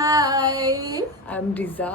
Hi, I'm Riza.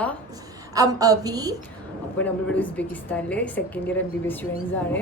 I'm Avi. അപ്പോൾ നമ്മളിവിടെ ഉസ്ബെക്കിസ്ഥാനിൽ second year MBBS students ആണ്.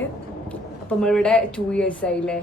അപ്പോൾ നമ്മളിവിടെ 2 years ആയില്ലേ.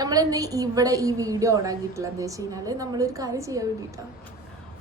നമ്മളിന്ന് ഇവിടെ ഈ വീഡിയോ ഓൺ ആക്കിയിട്ടില്ല എന്താ വെച്ച് കഴിഞ്ഞാൽ നമ്മളൊരു കാര്യം ചെയ്യാൻ വേണ്ടിയിട്ടാണ്.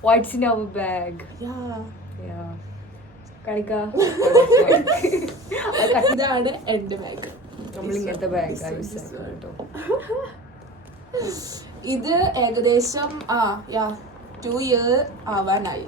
What's in our bag? ഇതാണ് എൻ്റെ ബാഗ്. നമ്മളിങ്ങനത്തെ ബാഗ് യൂസ് ആക്കുക കേട്ടോ. ഇത് ഏകദേശം 2 year ആവാനായി.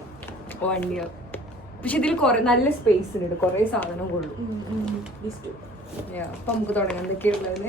1 year. പക്ഷെ ഇതിൽ കുറെ നല്ല സ്പേസ് ഉണ്ട്, കുറെ സാധനം കൊള്ളും. അപ്പൊ നമുക്ക് തുടങ്ങാം. എന്തൊക്കെയുള്ളത്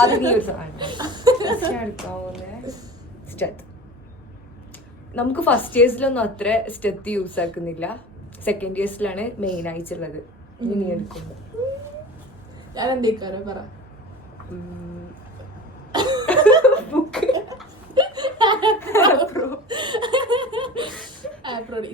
ആദ്യം ഈ ഒരു സാധനം നമുക്ക് ഫസ്റ്റ് ഇയേഴ്സിലൊന്നും അത്ര സ്റ്റെത്ത് യൂസ് ആക്കുന്നില്ല, സെക്കൻഡ് ഇയേഴ്സിലാണ് മെയിൻ ആയിട്ടുള്ളത്. ഇനി എടുക്കുമ്പോൾ ഞാൻ എന്തേക്കാരോ പറ ബുക്ക്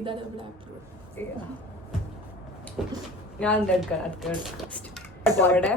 ഇതാണ് നമ്മുടെ ആപ്രോ. ഞാൻ എന്താ എടുക്കണം അവിടെ,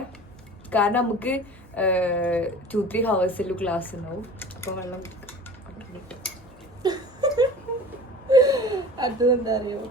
കാരണം നമുക്ക് 2-3 hours ക്ലാസ് ഉണ്ടാവും. അപ്പൊ വെള്ളം അടുത്തതെന്താ അറിയോ?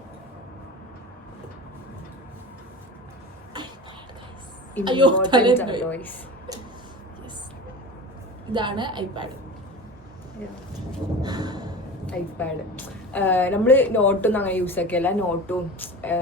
ഇതാണ് ഐപാഡ്. നമ്മള് നോട്ടൊന്നും അങ്ങനെ യൂസ് ആക്കിയല്ല. നോട്ടും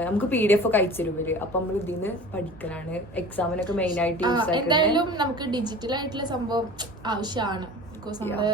നമുക്ക് PDF ഒക്കെ അയച്ചു തരും ഇവര്. അപ്പൊ നമ്മൾ ഇതിന്ന് പഠിക്കലാണ്. എക്സാമിനൊക്കെ മെയിൻ ആയിട്ട് യൂസ് ആക്കുന്നത്. എന്തായാലും നമുക്ക് ഡിജിറ്റൽ ആയിട്ടുള്ള സംഭവം ആവശ്യമാണ്. ബിക്കോസ് നമ്മള്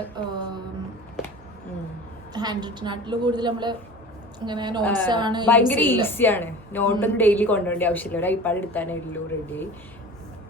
ഹാൻഡ് റിട്ടൺ ആയിട്ടുള്ള കൂടുതൽ നമ്മള് ഇങ്ങനെ നോട്ട്സ് ആണ്. ഭയങ്കര ഈസിയാണ്. നോട്ടൊന്നും ഡെയിലി കൊണ്ടുപോകേണ്ട ആവശ്യമില്ല. ഒരു ഐപാഡ് എടുത്താനേ ഉള്ളൂ, റെഡി ആയി.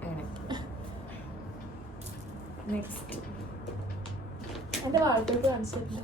അങ്ങനെ നെക്സ്റ്റ് എന്റെ വാൾപ്പേപ്പർ കാണിച്ചിട്ടില്ല.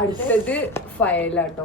അടുത്തത് ഫയലാട്ടോ.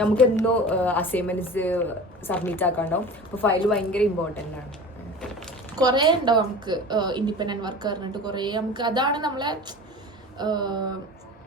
നമുക്ക് എന്തോ അസൈൻമെന്റ്സ് സബ്മിറ്റ് ആക്കാണ്ടാവും. അപ്പൊ ഫയൽ ഭയങ്കര ഇമ്പോർട്ടന്റ് ആണ്. കൊറേ ഉണ്ടാവും നമുക്ക് ഇൻഡിപെൻഡന്റ് വർക്ക് പറഞ്ഞിട്ട് കൊറേ. നമുക്ക് അതാണ് നമ്മളെ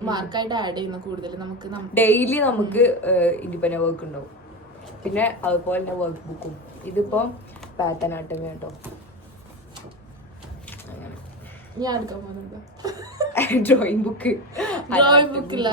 മാർക്കായിട്ട് ആഡ് ചെയ്യുന്ന കൂടുതൽ. നമുക്ക് ഡെയിലി നമുക്ക് ഇൻഡിപെൻഡന്റ് വർക്ക് ഉണ്ടാവും. പിന്നെ അതുപോലെ തന്നെ വർക്ക് ബുക്കും. ഇതിപ്പോ പാറ്റേൺ ആട്ടമി കേട്ടോ. ഞാൻ എടുക്കാൻ പോകുന്നുണ്ടോ ഡ്രോയിങ് ബുക്ക്? ഡ്രോയിങ് ബുക്കില്ല,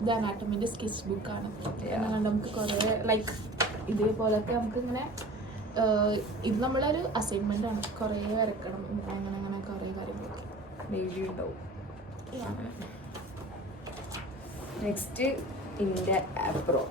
ഇത് അനാട്ടമിന്റെ സ്കെച്ച് ബുക്കാണ്. നമുക്ക് കുറെ ലൈക്ക് ഇതേപോലത്തെ നമുക്ക് ഇങ്ങനെ ഇത് നമ്മളൊരു അസൈൻമെന്റ് ആണ്. കുറെ വരക്കണം, അങ്ങനെ അങ്ങനെ കുറെ കാര്യങ്ങളൊക്കെ ഡെയിലി ഉണ്ടാവും. നെക്സ്റ്റ് ഇന്റെ ആപ്രോ.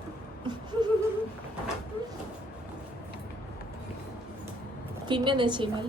പിന്നെ എന്താ വെച്ച് കഴിഞ്ഞാൽ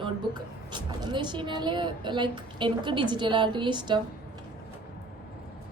നോട്ട്ബുക്ക്. അതെന്ന് വെച്ച് കഴിഞ്ഞാല് ലൈക്ക് എനിക്ക് ഡിജിറ്റൽ ആർട്ടിൽ ഇഷ്ടം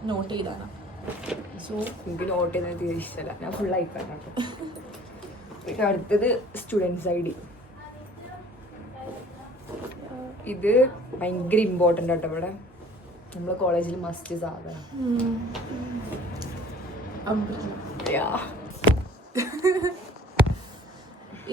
നോട്ട് ചെയ്താണ്. സോ എനിക്ക് നോട്ട് ചെയ്യുന്നത് തീരെ ഇഷ്ടമല്ല. ഞാൻ ഫുൾ ആയിക്കാണ് കേട്ടോ. പിന്നെ അടുത്തത് സ്റ്റുഡൻസ് ID. ഇത് ഭയങ്കര ഇമ്പോർട്ടൻ്റ് ആട്ടോ. ഇവിടെ നമ്മളെ കോളേജിൽ മസ്റ്റ് സാധനം.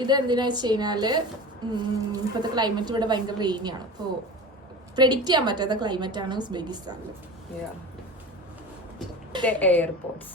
ഇതെന്തിനാ വെച്ച് കഴിഞ്ഞാല് ഇപ്പോഴത്തെ ക്ലൈമറ്റ് ഇവിടെ ഭയങ്കര റെയിനിയാണ്. അപ്പോൾ പ്രെഡിക്റ്റ് ചെയ്യാൻ പറ്റാത്ത ക്ലൈമറ്റ് ആണ് ഉസ്ബെക്കിസ്ഥാനിൽ. എയർപോർട്ട്സ്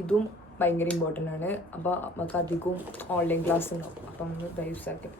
ഇതും ഭയങ്കര ഇമ്പോർട്ടൻ്റ് ആണ്. അപ്പോൾ നമുക്ക് അധികവും ഓൺലൈൻ ക്ലാസ് ഉണ്ടാവും. അപ്പം നമ്മൾ യൂസ് ആക്കി.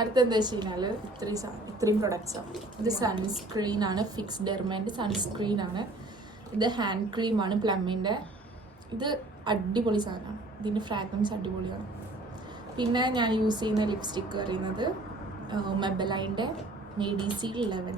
അടുത്തെന്താ വെച്ച് കഴിഞ്ഞാൽ ഇത്രയും പ്രൊഡക്ട്സാണ്. ഇത് സൺസ്ക്രീൻ ആണ്, ഫിക്സ് ഡെർമേൻ്റെ സൺസ്ക്രീൻ ആണ്. ഇത് ഹാൻഡ് ക്രീമാണ് പ്ലമ്മിൻ്റെ. ഇത് അടിപൊളി സാധനമാണ്. ഇതിൻ്റെ ഫ്രാഗ്രൻസ് അടിപൊളിയാണ്. പിന്നെ ഞാൻ യൂസ് ചെയ്യുന്ന ലിപ്സ്റ്റിക്ക് പറയുന്നത് മെബലൈൻ്റെ മെഡിസി 11.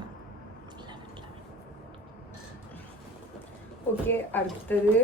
ഓക്കെ, അടുത്തത്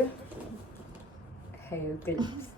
ഹെയർ ക്ലിപ്സ്.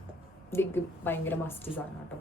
ഇത് ഭയങ്കര മസ്റ്റ് സാധനം കേട്ടോ.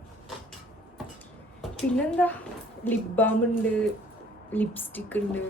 പിന്നെന്താ, ലിപ് ബാം ഉണ്ട്, ലിപ്സ്റ്റിക്ക് ഉണ്ട്,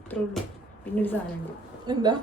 ഇത്രേ ഉള്ളൂ. പിന്നെ ഒരു സാധനം ഉണ്ട്. എന്താ?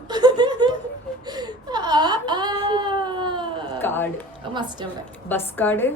കാർഡ്. മസ്റ്റ് അവിടെ bus card,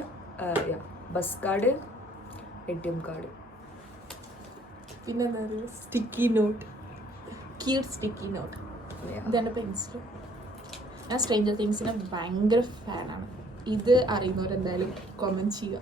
bus card, ATM card. പിന്നെന്താ sticky note, cute sticky note. ഇതെൻ്റെ പെൻസിലും. ഞാൻ സ്ട്രേഞ്ചർ തിങ്സിന് ഭയങ്കര ഫാനാണ്. ഇത് അറിയുന്നവരെന്തായാലും കമൻറ്റ് ചെയ്യുക.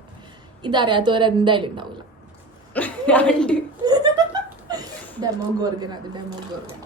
ഇതറിയാത്തവരെന്തായാലും ഉണ്ടാവില്ല. ഡെമോഗോർഗൻ. അത് ഡെമോഗോർഗൻ.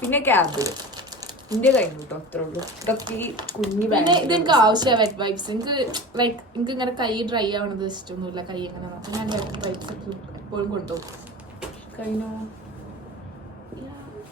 പിന്നെ ക്യാബ്. എന്റെ കഴിഞ്ഞു കേട്ടോ, അത്രേ ഉള്ളൂ. ഇതൊക്കെ ഈ കുഞ്ഞു പിന്നെ ഇത് എനിക്ക് ആവശ്യമാണ് വെറ്റ് വൈപ്സ്. എനിക്ക് ലൈക്ക് എനിക്ക് ഇങ്ങനെ കൈ ഡ്രൈ ആവണത് ഇഷ്ടമൊന്നുമില്ല, കൈ എങ്ങനെ നോക്കാം. ഞാൻ വെറ്റ് വൈപ്സ് ഒക്കെ എപ്പോഴും കൊണ്ടുപോകും. കഴിഞ്ഞു.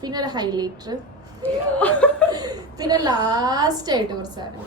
പിന്നെ ഒരു ഹൈലൈറ്റർ. പിന്നെ ലാസ്റ്റ് ആയിട്ട് കുറച്ച് സാധനം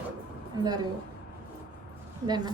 എന്താ പറയുക, ഇതന്നെ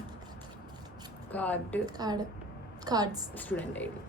കാർഡ്സ്. Student I D.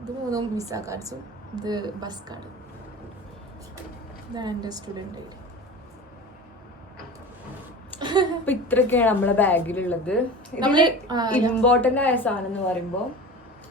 ഇത് 3 വിസ കാർഡ്സും ഇത് ബസ് കാർഡ്. ഇതാണ് എൻ്റെ സ്റ്റുഡൻ്റ് ഐ ഡി. അപ്പൊ ഇത്രയൊക്കെയാണ് നമ്മളെ ബാഗിലുള്ളത്. ഇമ്പോർട്ടന്റ് ആയ സാധനം എന്ന് പറയുമ്പോ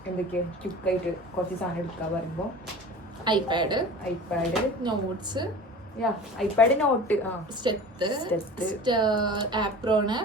എന്തൊക്കെയാ ക്വിക്കായിട്ട് കുറച്ച് സാധനം എടുക്കാൻ പറയുമ്പോ iPad, notes, iPad, note, apron,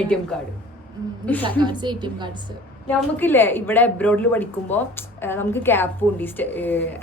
ATM card. ATM cards. നമുക്കില്ലേ ഇവിടെ അബ്രോഡിൽ പഠിക്കുമ്പോൾ നമുക്ക് ക്യാപ്പും ഉണ്ട്.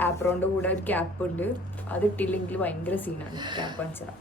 ആപ്രോണിന്റെ കൂടെ ഒരു ക്യാപ്പ് ഉണ്ട്. അത് ഇട്ടില്ലെങ്കിൽ ഭയങ്കര സീനാണ്. ക്യാപ്പ് വെച്ചാൽ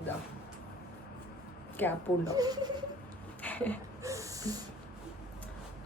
ഇതാ ക്യാപ്പും ഉണ്ടോ.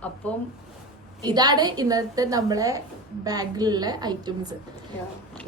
അപ്പം ഇതാണ് ഇന്നത്തെ നമ്മളെ ബാഗിലുള്ള ഐറ്റംസ്.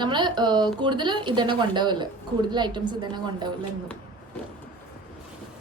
നമ്മള് കൂടുതൽ ഇതന്നെ കൊണ്ടുപോകില്ല, കൂടുതൽ ഐറ്റംസ് ഇതന്നെ കൊണ്ടുപോകില്ല എന്നും.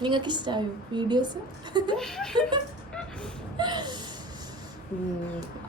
നിങ്ങൾക്ക് ഇഷ്ടമായോ വീഡിയോസ്?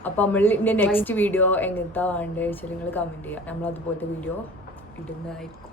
അപ്പൊ നമ്മൾ ഇന്റെ നെക്സ്റ്റ് വീഡിയോ എങ്ങനത്തെ വേണ്ടത് വെച്ചാൽ നിങ്ങൾ കമന്റ് ചെയ്യാം. നമ്മൾ അതുപോലത്തെ വീഡിയോ ഇടുന്നതായിരിക്കും.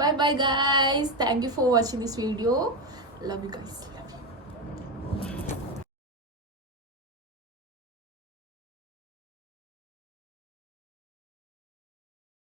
Bye bye guys, thank you for watching this video. Love you guys.